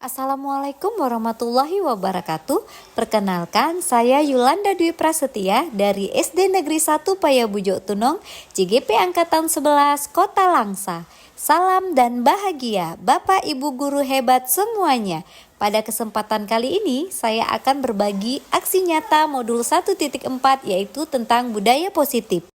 Assalamualaikum warahmatullahi wabarakatuh. Perkenalkan, saya Yulanda Dwi Prasetya dari SD Negeri 1 Payabujok Tunong, CGP Angkatan 11, Kota Langsa. Salam dan bahagia, Bapak Ibu guru hebat semuanya. Pada kesempatan kali ini, saya akan berbagi aksi nyata modul 1.4 yaitu tentang budaya positif.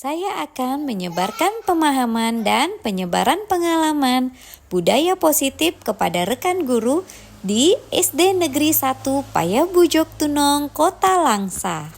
Saya akan menyebarkan pemahaman dan penyebaran pengalaman budaya positif kepada rekan guru di SD Negeri 1 Payabujok Tunong, Kota Langsa.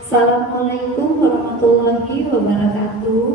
Assalamualaikum warahmatullahi wabarakatuh.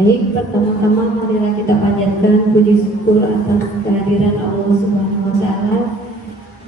Baik, pertama-tama marilah kita panjatkan puji syukur atas kehadiran Allah Subhanahu wa Ta'ala,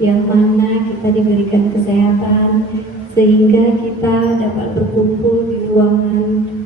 yang mana kita diberikan kesehatan sehingga kita dapat berkumpul di ruangan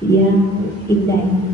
yang indah ini.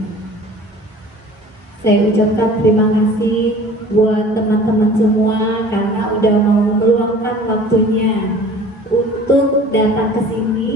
Saya ucapkan terima kasih buat teman-teman semua karena udah mau meluangkan waktunya untuk datang ke sini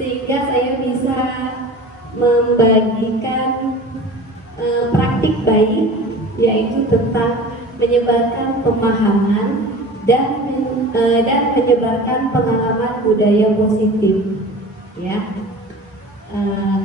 sehingga saya bisa membagikan praktik baik, yaitu tentang menyebarkan pemahaman dan menyebarkan pengalaman budaya positif. Ya,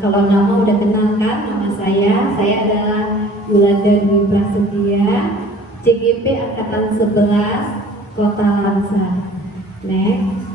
kalau nama udah kenal kan, nama saya adalah Yulanda Dwi Prasetya, CGP Angkatan 11, Kota Langsa. Next.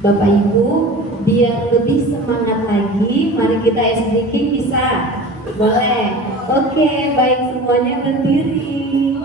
Bapak Ibu, biar lebih semangat lagi, mari kita SDK bisa? Boleh? Oke, baik, semuanya berdiri.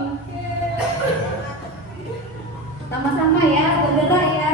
Sama-sama ya, bergerak ya.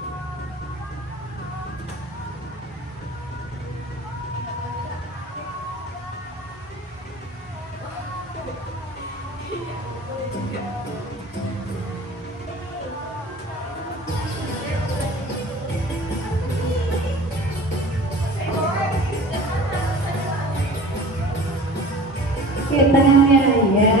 Oke, tangannya ya.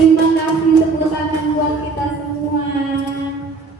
Terima kasih, tepuk tangan buat kita semua.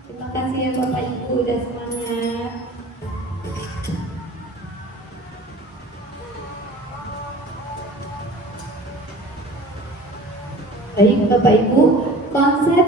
Terima kasih ya Bapak Ibu udah semangat. Baik Bapak Ibu, konsep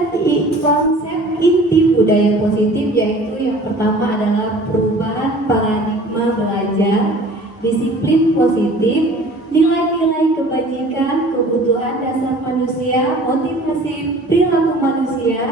inti budaya positif yaitu yang pertama adalah perubahan paradigma belajar, disiplin positif, nilai-nilai kebajikan, kebutuhan dasar manusia, motivasi perilaku manusia,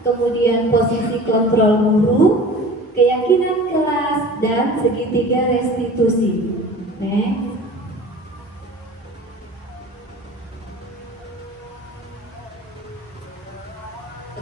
kemudian posisi kontrol guru, keyakinan kelas, dan segitiga restitusi. Next.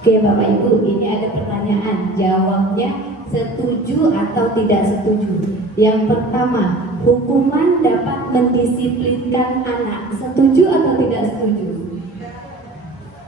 Oke Bapak Ibu, ini ada pertanyaan, jawabnya setuju atau tidak setuju. Yang pertama, hukuman dapat mendisiplinkan anak, setuju atau tidak setuju?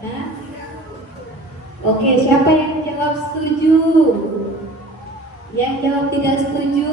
Hah? Oke, siapa yang jawab setuju? Yang jawab tidak setuju?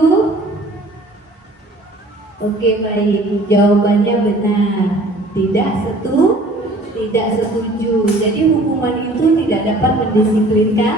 Oke baik, jawabannya benar, tidak setuju. Tidak setuju. Jadi hukuman itu tidak dapat mendisiplinkan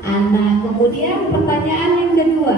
anak. Kemudian pertanyaan yang kedua,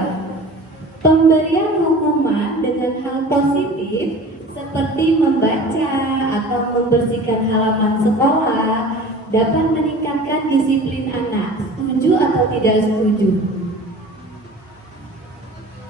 pemberian hukuman dengan hal positif seperti membaca atau membersihkan halaman sekolah dapat meningkatkan disiplin anak. Setuju atau tidak setuju?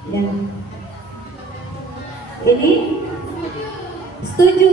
Yang ini setuju,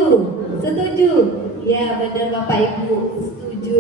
setuju. Ya benar Bapak Ibu, setuju.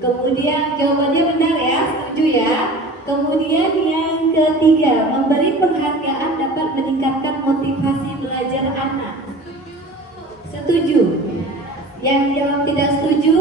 Kemudian jawabannya benar ya, setuju ya. Kemudian yang ketiga, memberi penghargaan dapat meningkatkan motivasi belajar anak. Setuju. Yang jawab tidak setuju?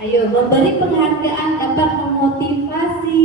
Ayo, memberi penghargaan dapat memotivasi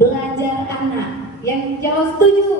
belajar anak. Yang jawab setuju?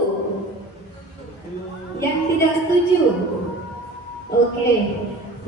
Yang tidak setuju? Oke,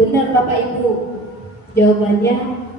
benar Bapak Ibu. Jawabannya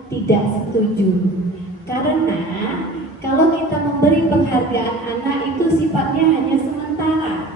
tidak setuju. Karena kalau kita memberi penghargaan anak itu sifatnya hanya sementara.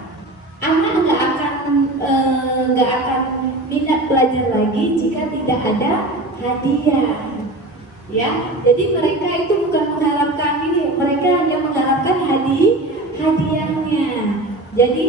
Anak nggak akan minat belajar lagi jika tidak ada hadiah. Ya, jadi mereka itu bukan mengharapkan ini, mereka hanya mengharapkan hadiahnya. Jadi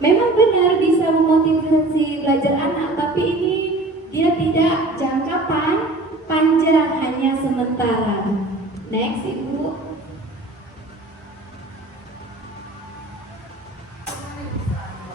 memang benar bisa memotivasi belajar anak, tapi ini dia tidak jangka panjang, hanya sementara. Next, Ibu.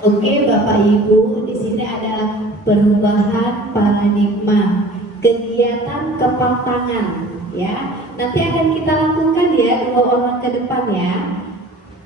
Oke, Bapak Ibu, di sini ada perubahan paradigma, kegiatan kepal tangan, ya. Nanti akan kita lakukan ya 2 orang ke depan ya.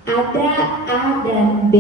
Ada A dan B.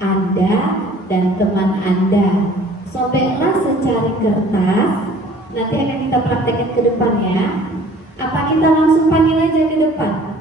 Anda dan teman Anda sobeklah secari kertas. Nanti akan kita praktekkan ke depan ya. Apa kita langsung panggil aja ke depan?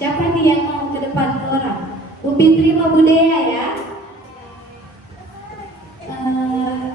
Siapa nih yang mau ke depan 2 orang? Bu Fitri sama Bu Dea ya.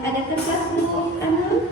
Ada kertas Bu Anu?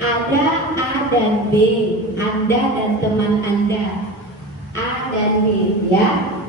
Ada A dan B, Anda dan teman Anda. A dan B ya.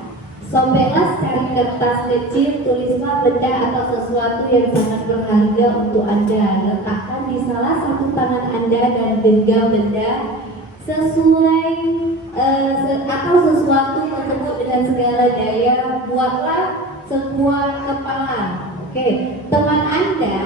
Sobeklah secari kertas kecil, tulislah benda atau sesuatu yang sangat berharga untuk Anda. Letakkan di salah satu tangan Anda dan genggam benda sesuai atau sesuatu tersebut dengan segala daya. Buatlah sebuah kepala. Oke, teman Anda,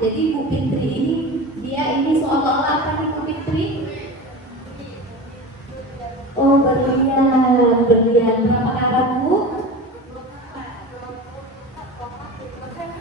jadi Bu Fitri ini, dia ini seolah-olah apa nih Bu Fitri? Oh, berlian. Berapa karat Bu?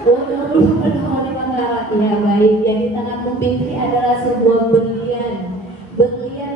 Oh, 25 karat. Ya baik, yang di tangan Bu Fitri adalah sebuah berlian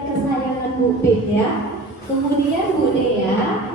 kesayangan Bu Fit ya. Kemudian Bu Dea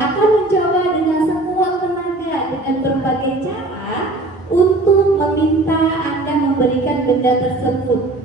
akan mencoba dengan sekuat tenaga dengan berbagai cara untuk meminta Anda memberikan benda tersebut.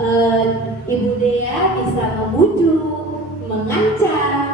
eh, Ibu Dea bisa membujuk, mengancam,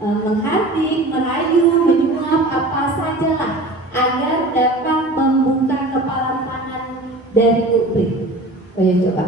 menghardik, merayu, menyuap, apa sajalah agar dapat membuka kepala tangan dari mukmin. Oh ya, coba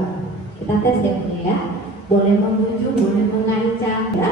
kita tes ya Bu Dea. Boleh membujuk, boleh mengancam, ya?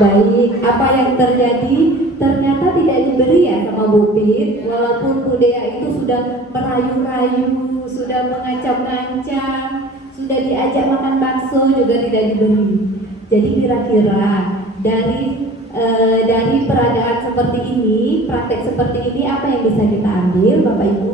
Baik, apa yang terjadi? Ternyata tidak diberi ya sama Bu Pit. Walaupun Bu Dea itu sudah merayu-rayu, sudah mengancam-ngancam, sudah diajak makan bakso juga tidak diberi. Jadi kira-kira dari peradaan seperti ini, praktek seperti ini, apa yang bisa kita ambil, Bapak Ibu?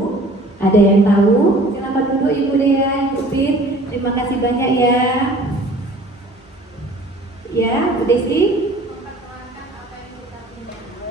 Ada yang tahu? Silakan duduk Ibu Dea, Ibu Pit. Terima kasih banyak ya. Ya, Bu Desi.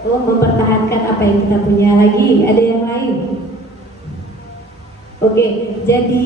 Oh, mempertahankan apa yang kita punya. Lagi, ada yang lain? Oke, jadi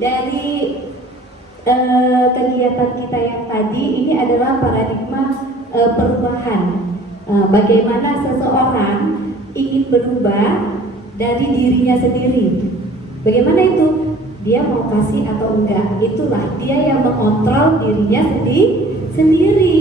dari kegiatan kita yang tadi ini adalah paradigma perubahan. Bagaimana seseorang ingin berubah dari dirinya sendiri. Bagaimana itu? Dia mau kasih atau enggak? Itulah dia yang mengontrol dirinya sendiri.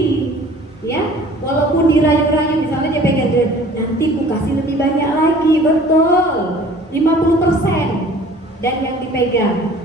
Ya. Walaupun dirayu-rayu, misalnya dia pegang, nanti ku kasih lebih banyak lagi, betul 50% dan yang dipegang.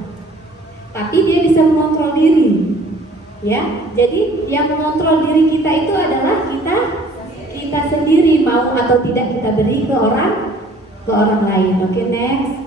Tapi dia bisa mengontrol diri. Ya, jadi yang mengontrol diri kita itu adalah kita sendiri, mau atau tidak kita beri ke orang lain. Oke, next.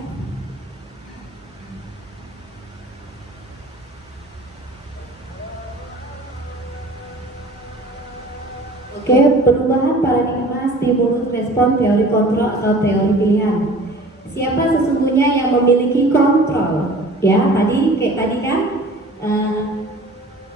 Oke, perubahan paradigma stimulus respon teori kontrol atau teori pilihan. Siapa sesungguhnya yang memiliki kontrol? Ya, kayak tadi kan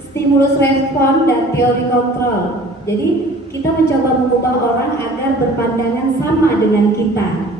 stimulus respon dan teori kontrol. Jadi kita mencoba mengubah orang agar berpandangan sama dengan kita.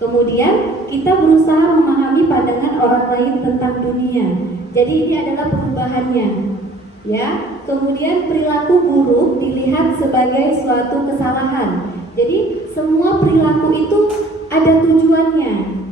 Kemudian kita berusaha memahami pandangan orang lain tentang dunia. Jadi ini adalah perubahannya. Ya, kemudian perilaku buruk dilihat sebagai suatu kesalahan. Jadi semua perilaku itu ada tujuannya.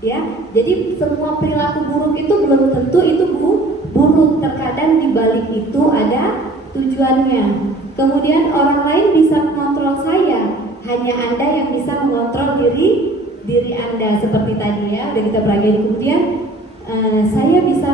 Ya, jadi semua perilaku buruk itu belum tentu itu buruk. Terkadang di balik itu ada tujuannya. Kemudian orang lain bisa mengontrol saya, hanya Anda yang bisa mengontrol diri Anda seperti tadi ya, udah kita pelajari. Kemudian saya bisa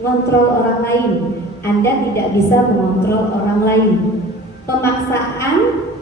mengontrol orang lain. Anda tidak bisa mengontrol orang lain. Pemaksaan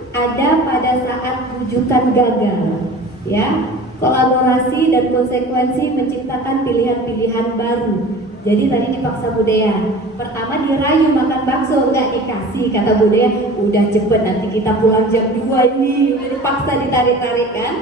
ada pada saat rujukan gagal, ya. Kolaborasi dan konsekuensi menciptakan pilihan-pilihan baru. Jadi tadi dipaksa Bu Dea. Pertama dirayu makan bakso, nggak dikasih. Kata Bu Dea, udah cepet nanti kita pulang jam 2 ini. Dipaksa ditarik-tarik kan.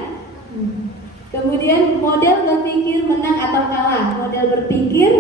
Kemudian model berpikir menang atau kalah. Model berpikir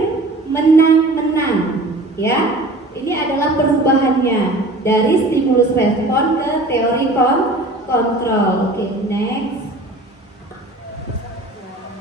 menang-menang. Ya, ini adalah perubahannya dari stimulus respon ke teori kontrol. Oke, next.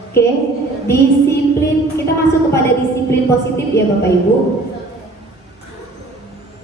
Oke, disiplin. Kita masuk kepada disiplin positif ya Bapak Ibu.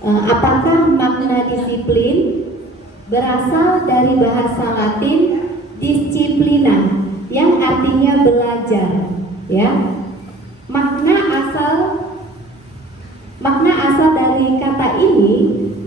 Apakah makna disiplin? Berasal dari bahasa Latin disciplina yang artinya belajar. Ya, makna asal dari kata ini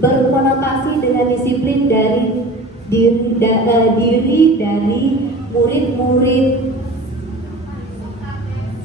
berkonotasi dengan disiplin dari diri dari murid-murid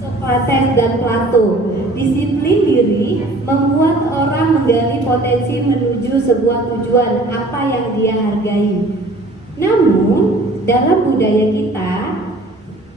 Socrates dan Plato. Disiplin diri membuat orang menggali potensi menuju sebuah tujuan apa yang dia hargai. Namun dalam budaya kita,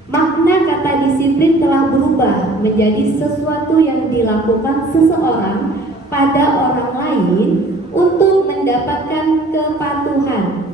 makna kata disiplin telah berubah menjadi sesuatu yang dilakukan seseorang pada orang lain untuk mendapatkan kepatuhan.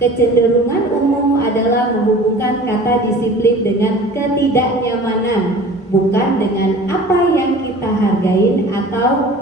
Kecenderungan umum adalah menghubungkan kata disiplin dengan ketidaknyamanan, bukan dengan apa yang kita hargain atau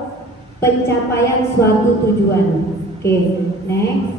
pencapaian suatu tujuan. Oke, next.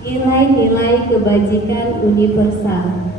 Nilai-nilai kebajikan universal.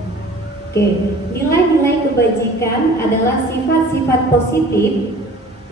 Oke, nilai-nilai kebajikan adalah sifat-sifat positif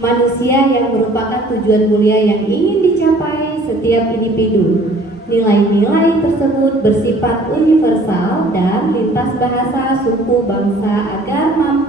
manusia yang merupakan tujuan mulia yang ingin dicapai setiap individu. Nilai-nilai tersebut bersifat universal dan lintas bahasa, suku, bangsa, agama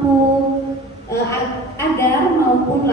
maupun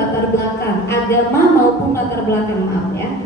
latar belakang, maaf ya.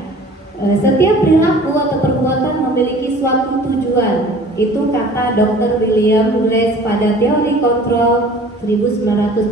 Setiap perilaku atau perbuatan memiliki suatu tujuan. Itu kata Dr. William Wallace pada teori kontrol 1984.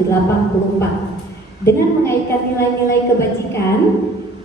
Dengan mengaitkan nilai-nilai kebajikan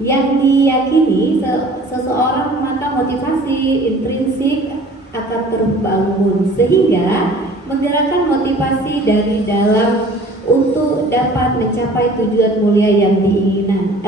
yang diyakini seseorang, maka motivasi intrinsik akan terbangun sehingga menggerakkan motivasi dari dalam untuk dapat mencapai tujuan mulia yang diinginkan.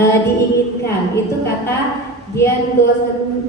Itu kata Dian Gosen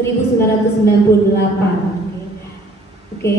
1998. Oke,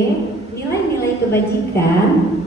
nilai-nilai kebajikan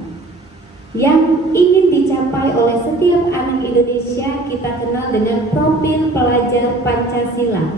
yang ingin dicapai oleh setiap anak Indonesia kita kenal dengan profil pelajar Pancasila.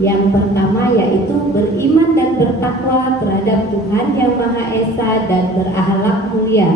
Yang pertama yaitu beriman dan bertakwa terhadap Tuhan Yang Maha Esa dan berakhlak mulia.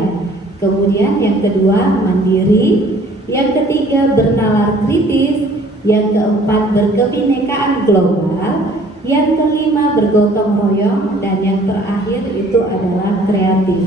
Kemudian yang kedua mandiri, yang ketiga bernalar kritis, yang keempat berkebinekaan global, yang kelima bergotong royong, dan yang terakhir itu adalah kreatif.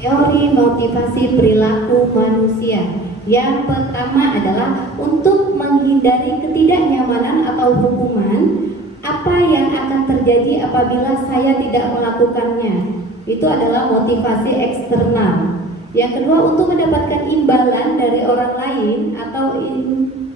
Teori motivasi perilaku manusia. Yang pertama adalah untuk menghindari ketidaknyamanan atau hukuman. Apa yang akan terjadi apabila saya tidak melakukannya? Itu adalah motivasi eksternal. Yang kedua, untuk mendapatkan imbalan dari orang lain atau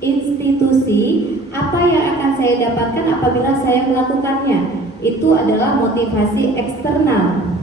institusi. Apa yang akan saya dapatkan apabila saya melakukannya? Itu adalah motivasi eksternal.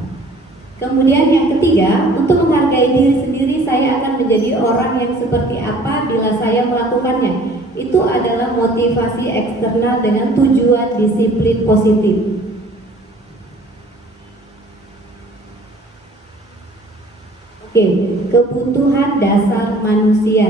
Kemudian yang ketiga, untuk menghargai diri sendiri, saya akan menjadi orang yang seperti apa bila saya melakukannya. Itu adalah motivasi eksternal dengan tujuan disiplin positif. Oke, kebutuhan dasar manusia.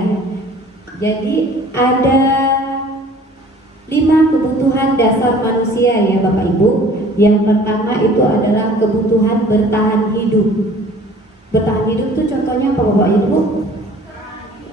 Jadi ada 5 kebutuhan dasar manusia ya Bapak Ibu. Yang pertama itu adalah kebutuhan bertahan hidup. Bertahan hidup itu contohnya apa Bapak Ibu?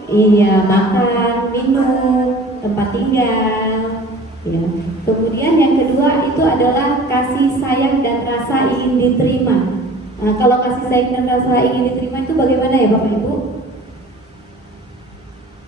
Iya, makan, minum, tempat tinggal ya. Kemudian yang kedua itu adalah kasih sayang dan rasa ingin diterima. Nah, kalau kasih sayang dan rasa ingin diterima itu bagaimana ya Bapak Ibu?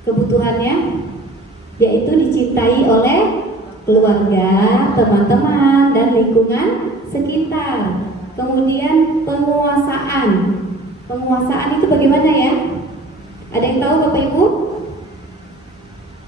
Kebutuhannya yaitu dicintai oleh keluarga, teman-teman, dan lingkungan sekitar. Kemudian penguasaan. Penguasaan itu bagaimana ya? Ada yang tahu Bapak Ibu?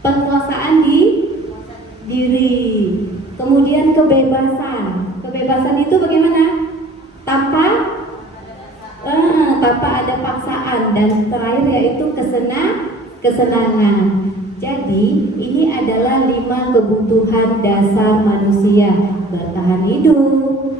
Penguasaan di diri. Kemudian kebebasan. Kebebasan itu bagaimana? Tanpa ada paksaan. Dan terakhir yaitu kesenangan. Jadi ini adalah 5 kebutuhan dasar manusia. Bertahan hidup,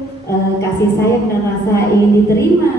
kasih sayang dan rasa ingin diterima,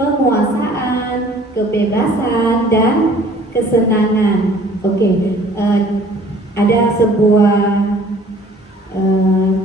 penguasaan, kebebasan, dan kesenangan. Oke, ada sebuah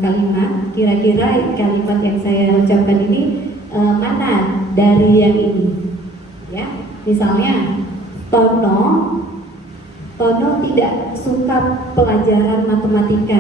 kalimat, kira-kira kalimat yang saya ucapkan ini mana dari yang ini? Ya, misalnya Tono tidak suka pelajaran matematika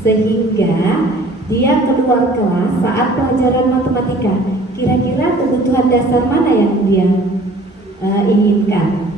sehingga dia keluar kelas saat pelajaran matematika. Kira-kira kebutuhan dasar mana yang dia inginkan?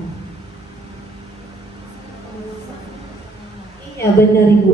Iya benar Ibu,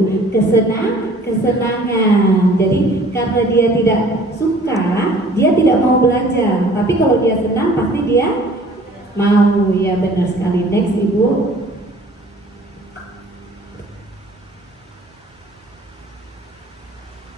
kesenangan. Jadi karena dia tidak suka, dia tidak mau belajar. Tapi kalau dia senang, pasti dia mau. Ya benar sekali. Next Ibu.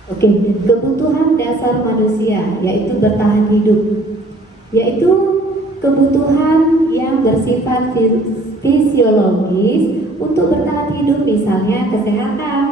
Oke, kebutuhan dasar manusia yaitu bertahan hidup, yaitu kebutuhan yang bersifat fisiologis untuk bertahan hidup, misalnya kesehatan,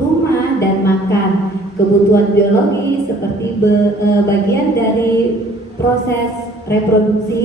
rumah, dan makan. Kebutuhan biologis seperti bagian dari proses reproduksi,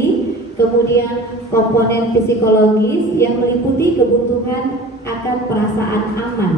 kemudian komponen psikologis yang meliputi kebutuhan akan perasaan aman.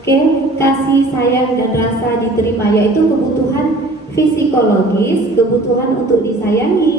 Oke, kasih sayang dan rasa diterima yaitu kebutuhan psikologis, kebutuhan untuk disayangi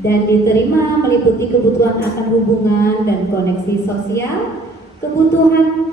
dan diterima meliputi kebutuhan akan hubungan dan koneksi sosial, kebutuhan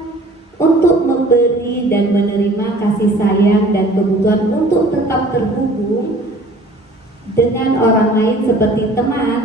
untuk memberi dan menerima kasih sayang, dan kebutuhan untuk tetap terhubung dengan orang lain seperti teman,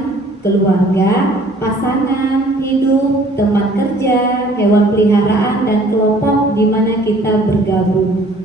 keluarga, pasangan hidup, teman kerja, hewan peliharaan, dan kelompok di mana kita bergabung.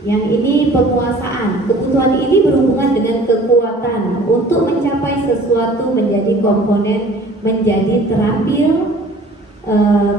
Yang ini penguasaan. Kebutuhan ini berhubungan dengan kekuatan untuk mencapai sesuatu, menjadi komponen, menjadi terampil,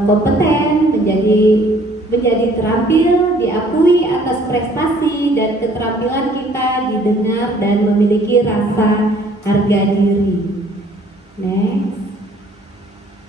kompeten, menjadi terampil, diakui atas prestasi dan keterampilan kita, didengar dan memiliki rasa harga diri. Next.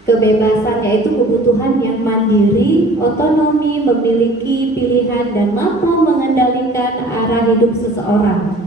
Kebebasan yaitu kebutuhan yang mandiri, otonomi, memiliki pilihan dan mampu mengendalikan arah hidup seseorang.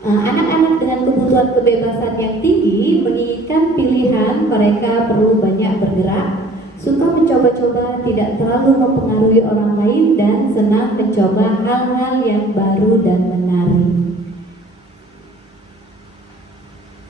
Anak-anak dengan kebutuhan kebebasan yang tinggi menginginkan pilihan, mereka perlu banyak bergerak, suka mencoba-coba, tidak terlalu mempengaruhi orang lain, dan senang mencoba hal-hal yang baru dan menarik.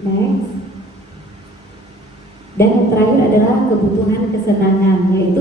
Next. Dan yang terakhir adalah kebutuhan kesenangan, yaitu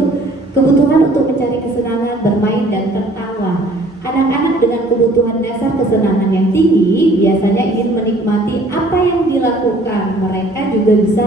kebutuhan untuk mencari kesenangan, bermain, dan tertawa. Anak-anak dengan kebutuhan dasar kesenangan yang tinggi biasanya ingin menikmati apa yang dilakukan. Mereka juga bisa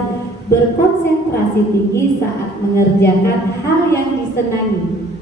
berkonsentrasi tinggi saat mengerjakan hal yang disenangi.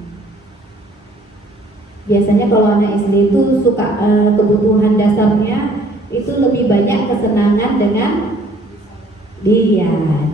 Biasanya kalau anak SD itu suka kebutuhan dasarnya itu lebih banyak kesenangan dengan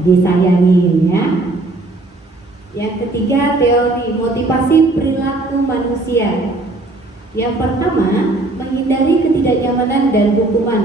disayangin ya. Yang ketiga, teori motivasi perilaku manusia. Yang pertama, menghindari ketidaknyamanan dan hukuman.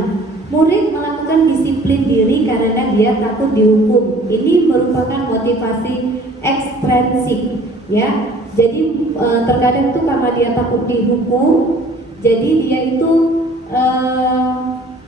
Murid melakukan disiplin diri karena dia takut dihukum. Ini merupakan motivasi ekstrinsik ya. Jadi terkadang tuh karena dia takut dihukum, jadi dia itu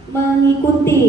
mengikuti.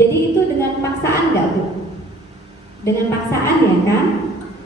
Jadi itu dengan paksaan nggak Bu? Dengan paksaan ya kan?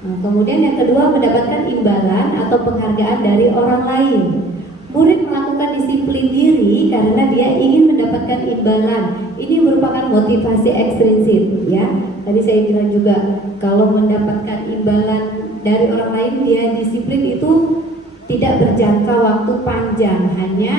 Nah, kemudian yang kedua, mendapatkan imbalan atau penghargaan dari orang lain. Murid melakukan disiplin diri karena dia ingin mendapatkan imbalan. Ini merupakan motivasi ekstrinsik ya. Tadi saya bilang juga kalau mendapatkan imbalan dari orang lain, dia disiplin itu tidak berjangka waktu panjang, hanya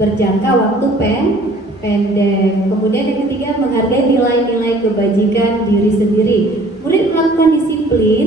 berjangka waktu pendek. Kemudian yang ketiga, menghargai nilai-nilai kebajikan diri sendiri. Murid melakukan disiplin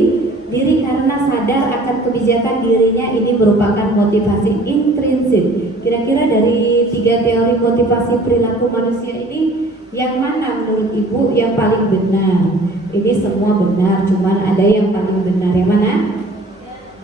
diri karena sadar akan kebijakan dirinya. Ini merupakan motivasi intrinsik. Kira-kira dari 3 teori motivasi perilaku manusia ini, yang mana menurut Ibu yang paling benar? Ini semua benar, cuman ada yang paling benar. Yang mana?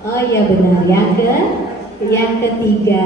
Oh iya benar, yang ketiga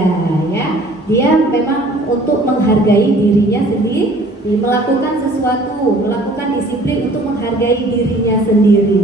ya. Dia memang untuk menghargai dirinya sendiri, melakukan sesuatu, melakukan disiplin untuk menghargai dirinya sendiri.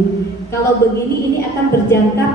Kalau begini ini akan berjangka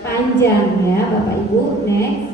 panjang ya Bapak Ibu. Next.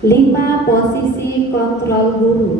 5 posisi kontrol guru.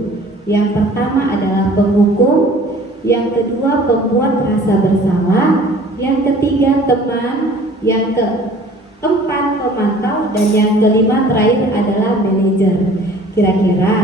Yang pertama adalah penghukum, yang kedua pembuat rasa bersalah, yang ketiga teman, yang keempat pemantau, dan yang kelima terakhir adalah manajer. Kira-kira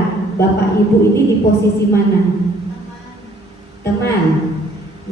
Bapak Ibu ini di posisi mana? Teman.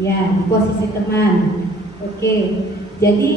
Ya, di posisi teman. Oke. Jadi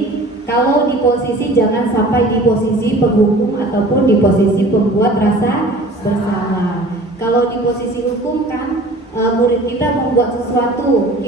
kalau di posisi, jangan sampai di posisi penghukum ataupun di posisi pembuat rasa bersalah. Kalau di posisi hukum kan murid kita membuat sesuatu,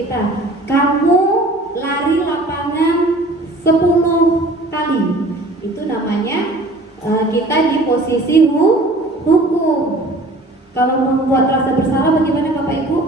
kamu lari lapangan 10 kali, itu namanya kita di posisi hukum. Kalau membuat rasa bersalah bagaimana Bapak Ibu?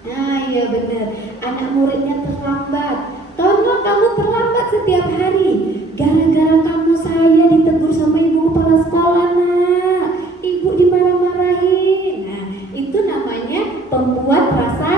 Nah iya benar, anak muridnya terlambat. Tono, kamu terlambat setiap hari. Gara-gara kamu saya ditegur sama ibu kepala sekolah, nak. Ibu dimarah-marahin. Nah, itu namanya pembuat rasa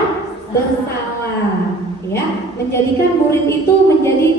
bersalah, ya. Menjadikan murid itu menjadi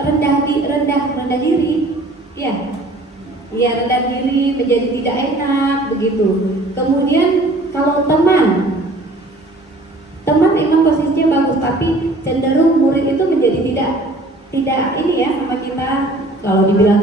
rendah diri, ya. Ya, rendah diri, menjadi tidak enak begitu. Kemudian kalau teman memang posisinya bagus, tapi cenderung murid itu menjadi tidak ini ya sama kita. Kalau dibilang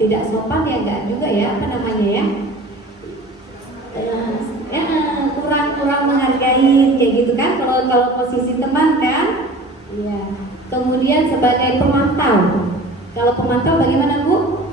tidak sopan ya enggak juga ya, apa namanya ya, kurang menghargai kayak gitu kan. Kalau posisi teman kan, iya. Kemudian sebagai pemantau, kalau pemantau bagaimana Bu?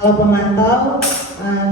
Kalau pemantau,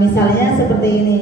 misalnya seperti ini,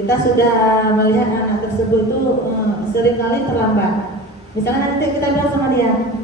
kita sudah melihat anak tersebut itu seringkali terlambat. Misalnya nanti kita bilang sama dia,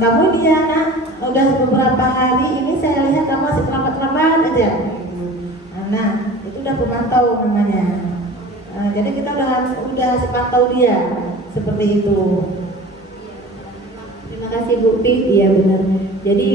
kamu ini ya anak, udah beberapa hari ini saya lihat kamu masih terlambat aja. Nah, itu udah pemantau namanya. Jadi kita udah sepantau dia seperti itu. Terima kasih Bu Pip, iya benar. Jadi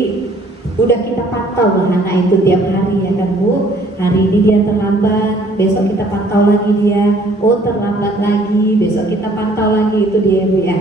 udah kita pantau anak itu tiap hari ya kan Bu. Hari ini dia terlambat, besok kita pantau lagi dia. Oh terlambat lagi, besok kita pantau lagi, itu dia Bu ya.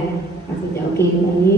Masih jauh lagi.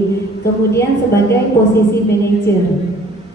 Kemudian sebagai posisi manajer,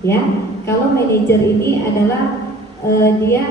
ya. Kalau manajer ini adalah dia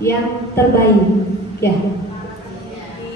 yang terbaik, ya.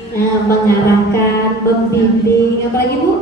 Nah, mengarahkan, membimbing, apalagi Bu?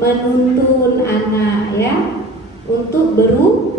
Menuntun anak ya untuk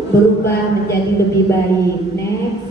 berubah menjadi lebih baik. Next.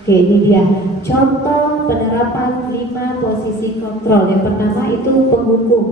Oke, ini dia contoh penerapan 5 posisi kontrol. Yang pertama itu penghukum.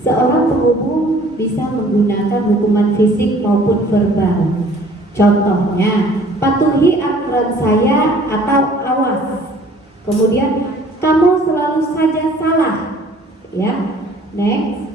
Seorang penghukum bisa menggunakan hukuman fisik maupun verbal. Contohnya, patuhi aturan saya atau awas. Kemudian, kamu selalu saja salah. Ya, next.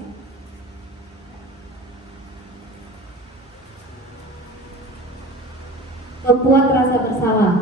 Membuat rasa bersalah.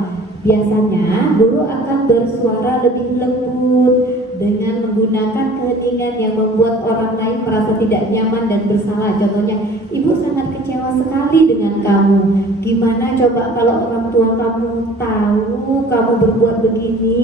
Biasanya guru akan bersuara lebih lembut dengan menggunakan keheningan yang membuat orang lain merasa tidak nyaman dan bersalah. Contohnya, ibu sangat kecewa sekali dengan kamu. Gimana coba kalau orang tua kamu tahu kamu berbuat begini?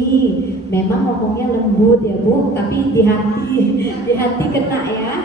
Memang ngomongnya lembut ya Bu, tapi di hati kena ya.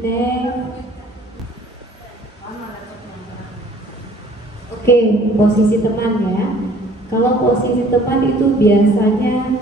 Next. Oke, posisi teman ya. Kalau posisi teman itu biasanya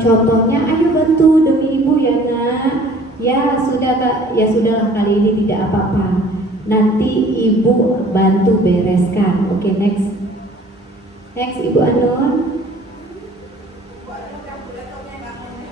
contohnya, ayo bantu demi ibu ya nak. Ya sudah Kak, ya sudahlah kali ini tidak apa-apa. Nanti ibu bantu bereskan. Oke, next. Next Ibu Anon.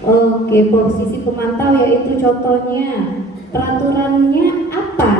Oke, posisi pemantau yaitu contohnya peraturannya apa?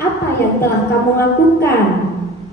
Apa yang telah kamu lakukan?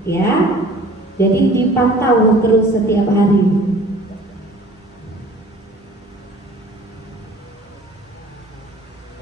Ya, jadi dipantau terus setiap hari.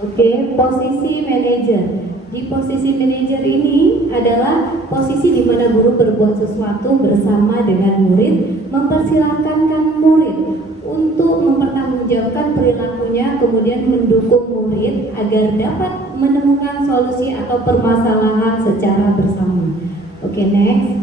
Oke, posisi manajer. Di posisi manajer ini adalah posisi di mana guru berbuat sesuatu bersama dengan murid, mempersilahkan murid untuk mempertanggungjawabkan perilakunya, kemudian mendukung murid agar dapat menemukan solusi atau permasalahan secara bersama. Oke, next.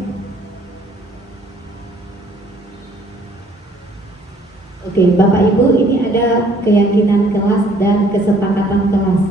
Oke, Bapak Ibu, ini ada keyakinan kelas dan kesepakatan kelas.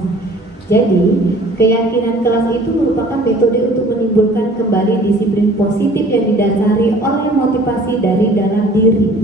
Jadi, keyakinan kelas itu merupakan metode untuk menimbulkan kembali disiplin positif yang didasari oleh motivasi dari dalam diri.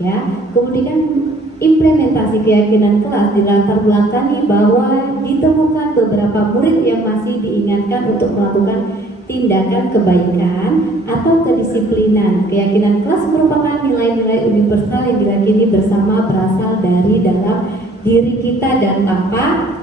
Ya, kemudian implementasi keyakinan kelas dilatar belakangi bahwa ditemukan beberapa murid yang masih diingatkan untuk melakukan tindakan kebaikan atau kedisiplinan. Keyakinan kelas merupakan nilai-nilai universal yang diyakini bersama berasal dari dalam diri kita dan tanpa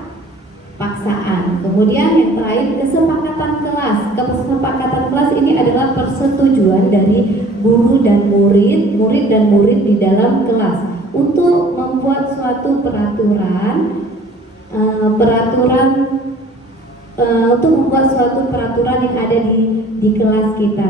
paksaan. Kemudian yang terakhir, kesepakatan kelas. Kesepakatan kelas ini adalah persetujuan dari guru dan murid, dan murid di dalam kelas untuk membuat suatu untuk membuat suatu peraturan yang ada di kelas kita.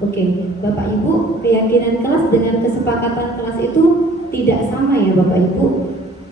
Oke, Bapak Ibu, keyakinan kelas dengan kesepakatan kelas itu tidak sama ya Bapak Ibu.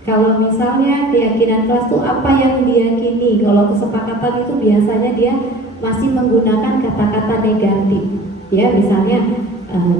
Kalau misalnya keyakinan kelas itu apa yang diyakini, kalau kesepakatan itu biasanya dia masih menggunakan kata-kata negatif. Ya, misalnya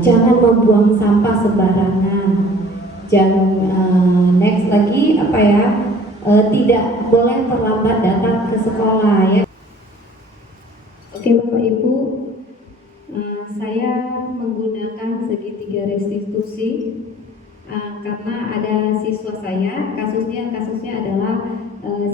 jangan membuang sampah sembarangan. Next lagi apa ya? Tidak boleh terlambat datang ke sekolah ya. Oke Bapak Ibu, saya menggunakan segitiga restitusi karena ada siswa saya, kasusnya adalah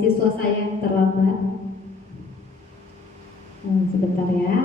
siswa saya yang terlambat. Sebentar ya.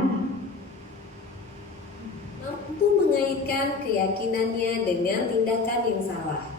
Mampu mengaitkan keyakinannya dengan tindakan yang salah.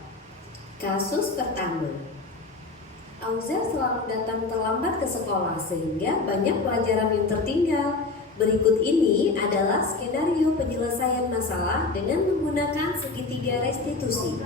Kasus pertama, Auzer selalu datang terlambat ke sekolah sehingga banyak pelajaran yang tertinggal. Berikut ini adalah skenario penyelesaian masalah dengan menggunakan segitiga restitusi.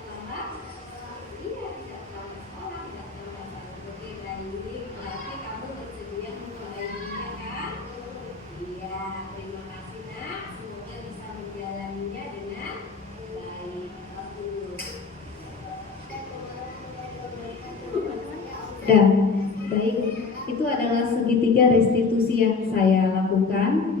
Dan baik, itu adalah segitiga restitusi yang saya lakukan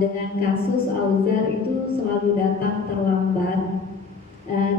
dengan kasus Auzer itu selalu datang terlambat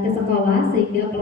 ke sekolah sehingga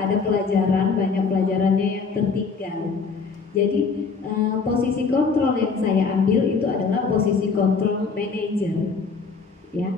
ada pelajaran, banyak pelajarannya yang tertinggal. Jadi posisi kontrol yang saya ambil itu adalah posisi kontrol manager, ya.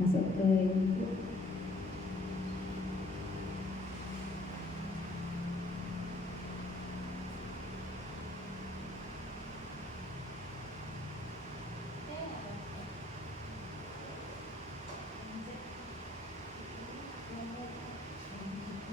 Masuk ke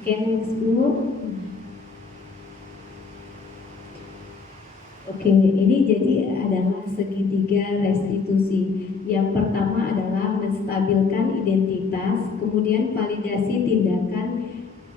next Bu. adalah segitiga restitusi. Yang pertama adalah menstabilkan identitas, kemudian validasi tindakan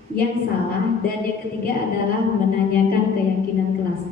yang salah, dan yang ketiga adalah menanyakan keyakinan kelas.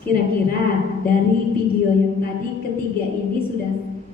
Kira-kira dari video yang tadi ketiga ini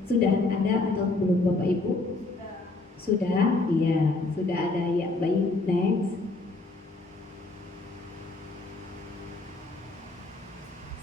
sudah ada atau belum Bapak Ibu? Sudah? Iya, sudah ada ya. Baik, next.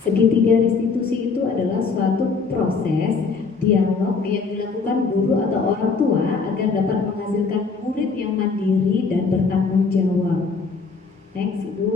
Segitiga restitusi itu adalah suatu proses dialog yang dilakukan guru atau orang tua agar dapat menghasilkan murid yang mandiri dan bertanggung jawab. Next, Ibu.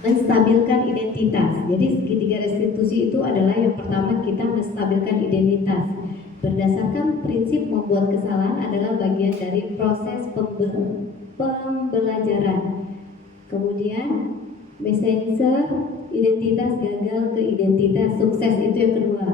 Menstabilkan identitas. Jadi segitiga restitusi itu adalah yang pertama, kita menstabilkan identitas. Berdasarkan prinsip membuat kesalahan adalah bagian dari proses pembelajaran. Kemudian messenger identitas gagal ke identitas sukses, itu yang kedua.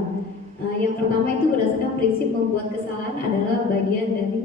Yang pertama itu berdasarkan prinsip membuat kesalahan adalah bagian dari,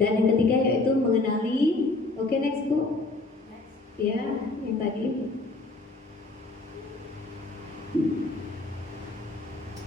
dan yang ketiga yaitu mengenali. Oke, next Bu. Ya, yang tadi.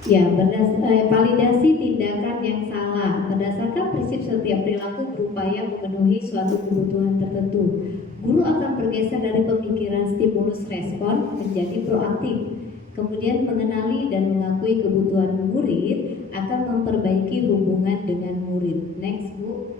Ya, validasi tindakan yang salah. Berdasarkan prinsip setiap perilaku berupaya memenuhi suatu kebutuhan tertentu. Guru akan bergeser dari pemikiran stimulus respon menjadi proaktif. Kemudian mengenali dan mengakui kebutuhan murid akan memperbaiki hubungan dengan murid. Next, Bu.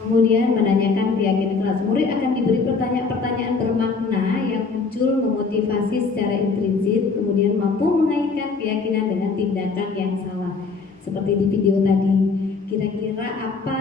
Kemudian menanyakan keyakinan kelas. Murid akan diberi pertanyaan-pertanyaan bermakna yang muncul memotivasi secara intrinsik, kemudian mampu mengaitkan keyakinan dengan tindakan yang salah. Seperti di video tadi, kira-kira apa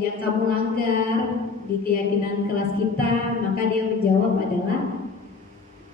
yang kamu langgar di keyakinan kelas kita? Maka dia menjawab adalah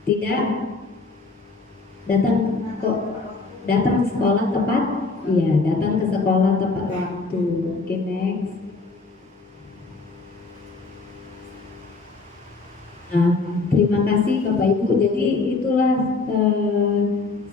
tidak datang ke sekolah tepat. Iya, datang ke sekolah tepat waktu. Oke, next. Nah, terima kasih Bapak Ibu. Jadi itulah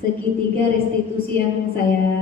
segitiga restitusi yang saya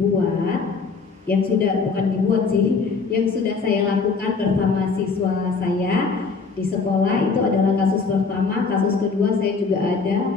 buat, yang sudah bukan dibuat sih, yang sudah saya lakukan bersama siswa saya di sekolah. Itu adalah kasus pertama. Kasus kedua saya juga ada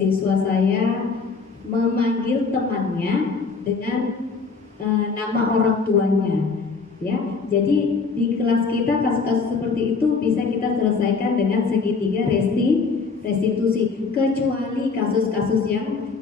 siswa saya memanggil temannya dengan nama orang tuanya. Ya, jadi di kelas kita kasus-kasus seperti itu bisa kita selesaikan dengan segitiga restitusi, kecuali kasus-kasus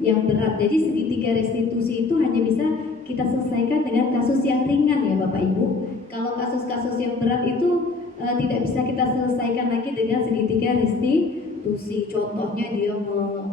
yang berat. Jadi segitiga restitusi itu hanya bisa kita selesaikan dengan kasus yang ringan ya Bapak Ibu. Kalau kasus-kasus yang berat itu tidak bisa kita selesaikan lagi dengan segitiga restitusi. Contohnya dia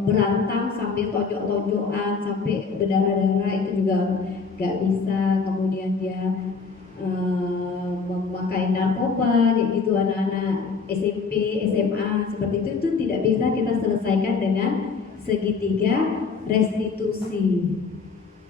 berantang sampai tojok-tojokan, sampai berdarah-darah, itu juga nggak bisa. Kemudian dia memakai narkoba, kayak gitu, anak-anak SMP, SMA seperti itu tidak bisa kita selesaikan dengan segitiga restitusi.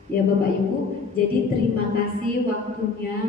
Ya Bapak Ibu, jadi terima kasih waktunya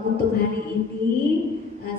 untuk hari ini.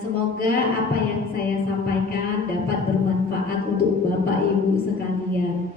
Semoga apa yang saya sampaikan dapat bermanfaat untuk Bapak Ibu sekalian.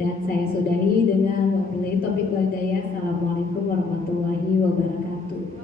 Dan saya sudahi dengan wabillahi taufiq wal hidayah. Assalamualaikum warahmatullahi wabarakatuh.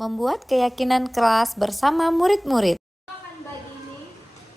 Membuat keyakinan kelas bersama murid-murid.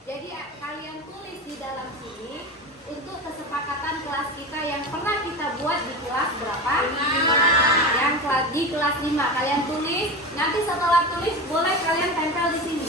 Jadi kalian tulis di dalam sini untuk kesepakatan kelas kita yang pernah kita buat di kelas berapa? 5. Yang di kelas 5 kalian tulis. Nanti setelah tulis boleh kalian tempel di sini.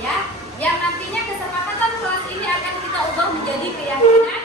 Ya, yang nantinya kesepakatan kelas ini akan kita ubah menjadi keyakinan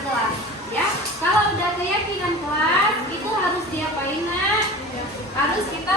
kelas. Ya, kalau udah keyakinan kelas itu harus diapain nak? Harus kita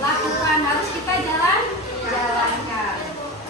lakukan, harus kita jalankan.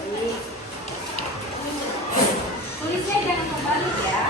Baik. Tulisnya jangan terbalik ya.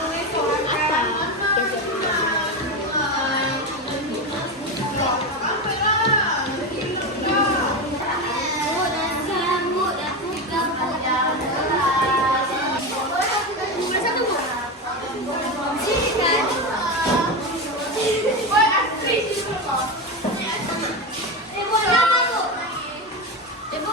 Tulis soalkan.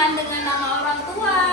teman dengan nama orang tua,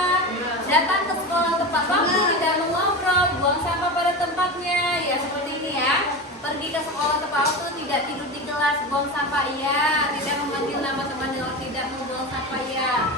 datang ke sekolah tepat waktu, tidak mengobrol, buang sampah pada tempatnya, ya seperti ini ya. Pergi ke sekolah tepat waktu, tidak tidur di kelas, buang sampah iya, tidak memanggil nama teman yang tidak membuang sampah iya.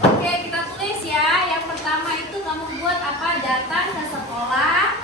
Oke, kita tulis ya. Yang pertama itu kamu buat apa? Datang ke sekolah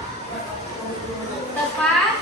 tepat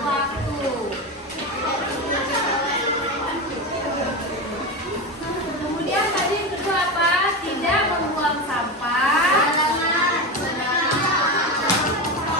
waktu. Kemudian tadi yang kedua apa? Tidak membuang sampah.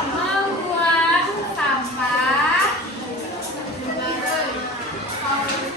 Membuang sampah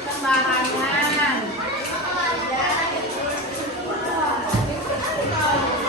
sembarangan.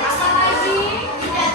Apa lagi? Tidak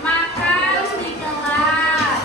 makan di kelas.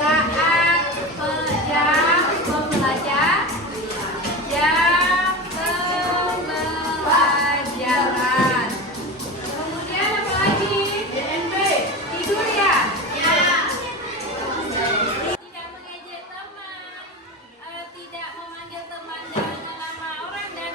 Saat jam pembelajaran. Kemudian apa lagi? Tidur ya? Tidak mengejek teman, tidak memanggil teman dengan nama orang dan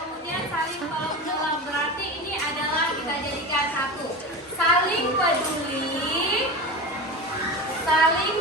kemudian saling tolong jawab. Berarti ini adalah kita jadikan satu. Saling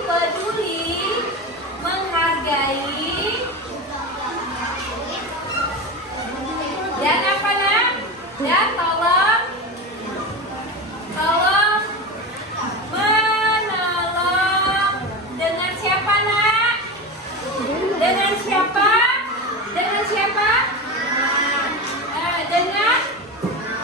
peduli, menghargai, dan apa nak? Dan tolong menolong. Dengan siapa nak? Dengan siapa? Dengan siapa?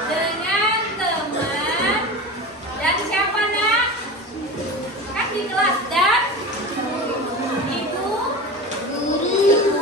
Dengan teman. Dan siapa nak? Kan di kelas dan ibu guru.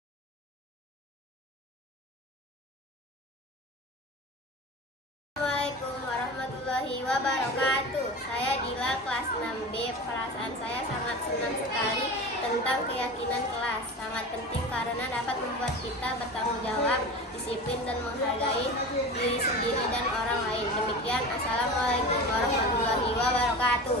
Assalamualaikum warahmatullahi wabarakatuh. Saya Dila kelas 6B. Perasaan saya sangat senang sekali tentang keyakinan kelas. Sangat penting karena dapat membuat kita bertanggung jawab, disiplin dan menghargai diri sendiri dan orang lain. Demikian, Assalamualaikum warahmatullahi wabarakatuh.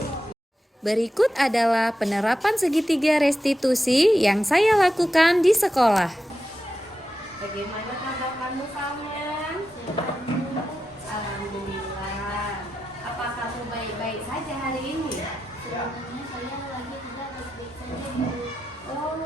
Berikut adalah penerapan segitiga restitusi yang saya lakukan di sekolah. Bagaimana kabar kamu Salman? Alhamdulillah. Apa kamu baik-baik saja hari ini? Sebenarnya saya lagi tidak baik-baik saja, Bu. Oh,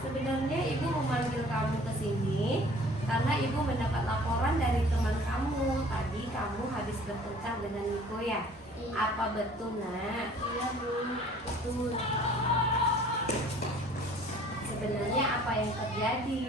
sebenarnya ibu memanggil kamu ke sini karena ibu mendapat laporan dari teman kamu. Tadi kamu habis bertengkar dengan Niko ya? Iya. Apa betul nak? Iya, Bu. Betul. Sebenarnya apa yang terjadi?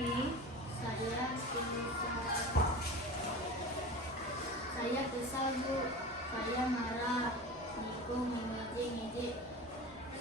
Saya kesal, Bu. Saya marah. Niko ngejek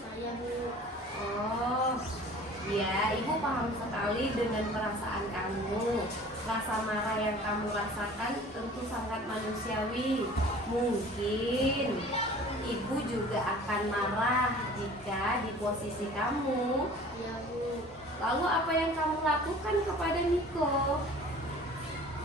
saya, Bu. Oh, ya, ibu paham sekali dengan perasaan kamu. Rasa marah yang kamu rasakan tentu sangat manusiawi. Mungkin ibu juga akan marah jika di posisi kamu. Iya, Bu. Lalu apa yang kamu lakukan kepada Niko?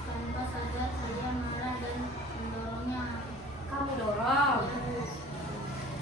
Tanpa sadar saya marah dan mendorongnya. Kamu dorong. Iya, Bu.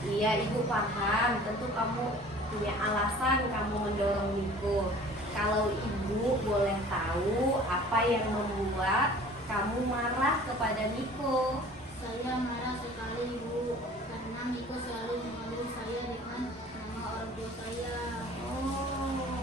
Iya, ibu paham. Tentu kamu punya alasan kamu mendorong Niko. Kalau ibu boleh tahu apa yang membuat kamu marah kepada Niko? Saya marah sekali, Bu, karena Niko selalu memanggil saya dengan nama orang tua saya. Oh,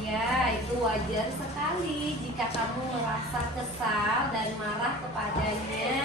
ya itu wajar sekali jika kamu merasa kesal dan marah kepadanya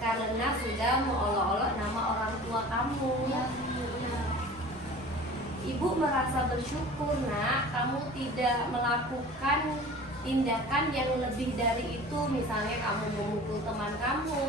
karena sudah mengolok-olok nama orang tua kamu. Iya, Bu. Iya. Ibu merasa bersyukur nak, kamu tidak melakukan tindakan yang lebih dari itu. Misalnya kamu memukul teman kamu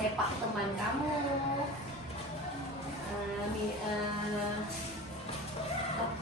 sepak teman kamu.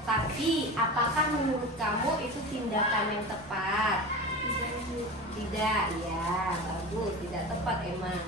Tapi apakah menurut kamu itu tindakan yang tepat? Tidak, Bu. Tidak, ya bagus, tidak tepat emang.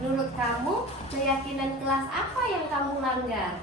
Menurut kamu keyakinan kelas apa yang kamu langgar?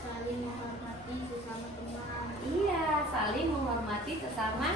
Saling menghormati sesama sesama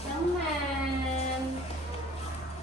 teman.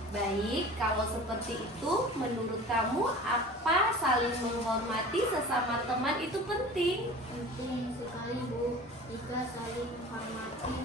Baik, kalau seperti itu menurut kamu apa saling menghormati sesama teman itu penting? Penting sekali Bu, jika saling menghormati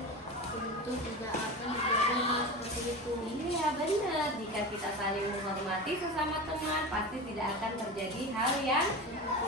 tentu tidak akan terjadi hal seperti itu. Iya benar, jika kita saling menghormati sesama teman pasti tidak akan terjadi hal yang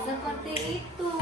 seperti itu.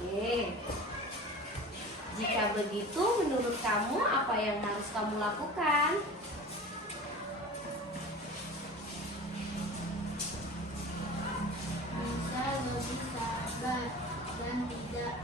Oke. Jika begitu menurut kamu apa yang harus kamu lakukan? Bisa lebih sabar dan tidak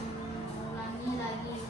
mengulangi lagi.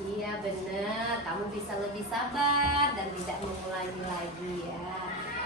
Iya benar, kamu bisa lebih sabar dan tidak mengulangi lagi ya.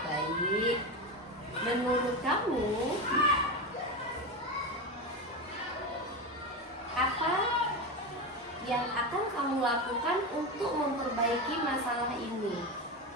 Baik, menurut kamu apa yang akan kamu lakukan untuk memperbaiki masalah ini?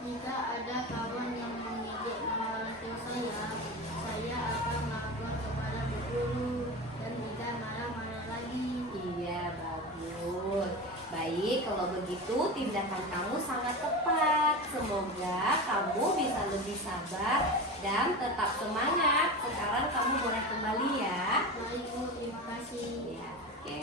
Jika ada kawan yang mengejek nama orang tua saya akan melapor kepada Bu Guru dan tidak marah-marah lagi. Iya, bagus. Baik, kalau begitu tindakan kamu sangat tepat. Semoga kamu bisa lebih sabar dan tetap semangat. Sekarang kamu boleh kembali ya. Baik Bu, terima kasih. Ya, oke.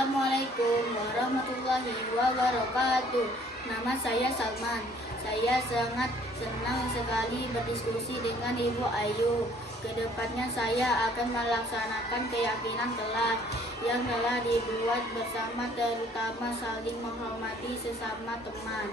Assalamualaikum warahmatullahi wabarakatuh. Nama saya Salman. Saya sangat senang sekali berdiskusi dengan Ibu Ayu. Kedepannya saya akan melaksanakan keyakinan kelas yang telah dibuat bersama, terutama saling menghormati sesama teman.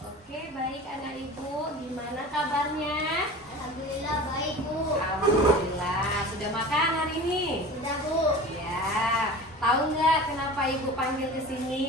Oke, baik anak ibu. Gimana kabarnya? Alhamdulillah baik Bu. Alhamdulillah. Sudah makan hari ini? Sudah Bu. Ya. Tahu nggak kenapa ibu panggil ke sini?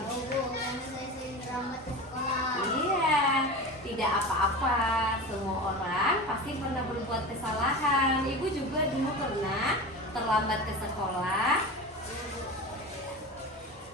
Tahu Bu, karena saya sering terlambat ke sekolah. Iya, tidak apa-apa. Semua orang pasti pernah berbuat kesalahan. Ibu juga dulu pernah terlambat ke sekolah.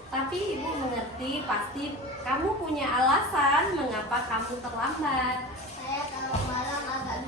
Tapi ibu mengerti, pasti kamu punya alasan mengapa kamu terlambat. Saya kalau malam nggak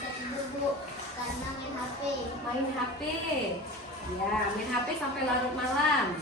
bisa tidur Bu, karena main HP. Main HP. Ya, main HP sampai larut malam.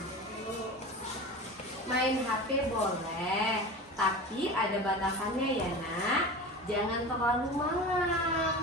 Main HP boleh, tapi ada batasannya ya nak. Jangan terlalu malam.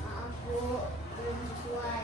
Maaf Bu, belum sesuai.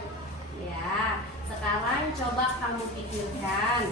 Ya, sekarang coba kamu pikirkan,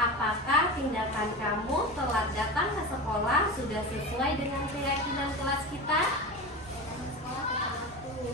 apakah tindakan kamu telat datang ke sekolah sudah sesuai dengan keyakinan kelas kita? Saya sekolah tepat waktu.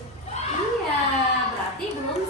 Iya, berarti belum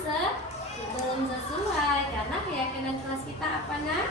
sesuai karena keyakinan kelas kita apa nak?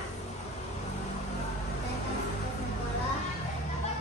Saya ke sekolah.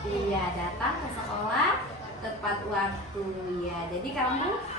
Iya, datang ke sekolah tepat waktu ya. Jadi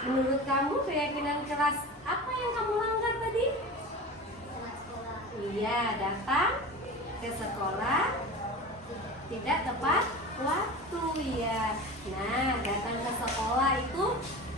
menurut kamu keyakinan kelas apa yang kamu langgar tadi? Telat sekolah. Iya, datang ke sekolah tidak tepat waktu ya. Nah, datang ke sekolah itu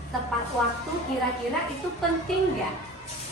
tepat waktu, kira-kira itu penting nggak?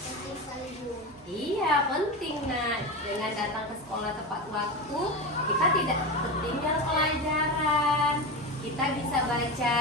Penting sekali Bu. Iya, penting. Nah, dengan datang ke sekolah tepat waktu, kita tidak tertinggal pelajaran. Kita bisa baca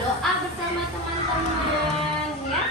doa bersama teman-teman ya.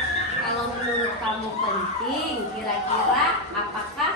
Kalau menurut kamu penting, kira-kira apakah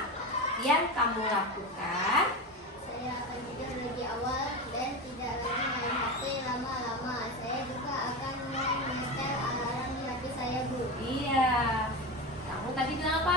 yang kamu lakukan? Saya akan tidur lebih awal dan tidak lagi main HP lama-lama. Saya juga akan menyetel alarm di HP saya Bu. Iya. Kamu tadi bilang apa?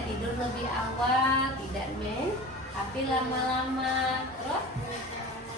Tidur lebih awal, tidak main HP lama-lama. Terus?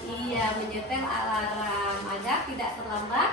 Iya, menyetel alarm agar tidak terlambat.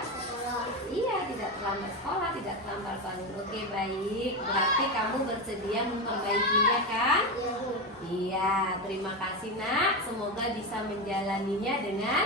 Iya, tidak terlambat sekolah, tidak terlambat bangun. Oke, baik. Berarti kamu bersedia memperbaikinya kan? Iya Bu. Iya, terima kasih nak. Semoga bisa menjalaninya dengan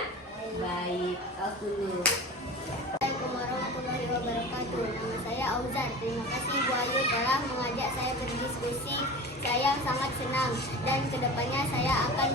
baik. Dulu. Assalamualaikum warahmatullahi wabarakatuh. Nama saya Auzan. Terima kasih Bu Ayu telah mengajak saya berdiskusi. Saya sangat senang dan kedepannya saya akan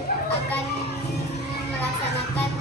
melaksanakan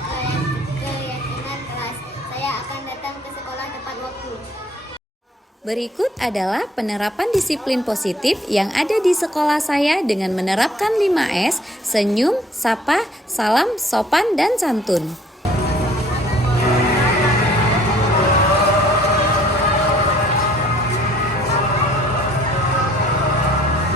keyakinan kelas. Saya akan datang ke sekolah tepat waktu. Berikut adalah penerapan disiplin positif yang ada di sekolah saya dengan menerapkan 5S, senyum, sapa, salam, sopan, dan santun.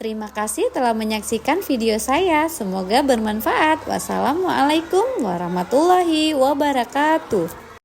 Terima kasih telah menyaksikan video saya. Semoga bermanfaat. Wassalamualaikum warahmatullahi wabarakatuh.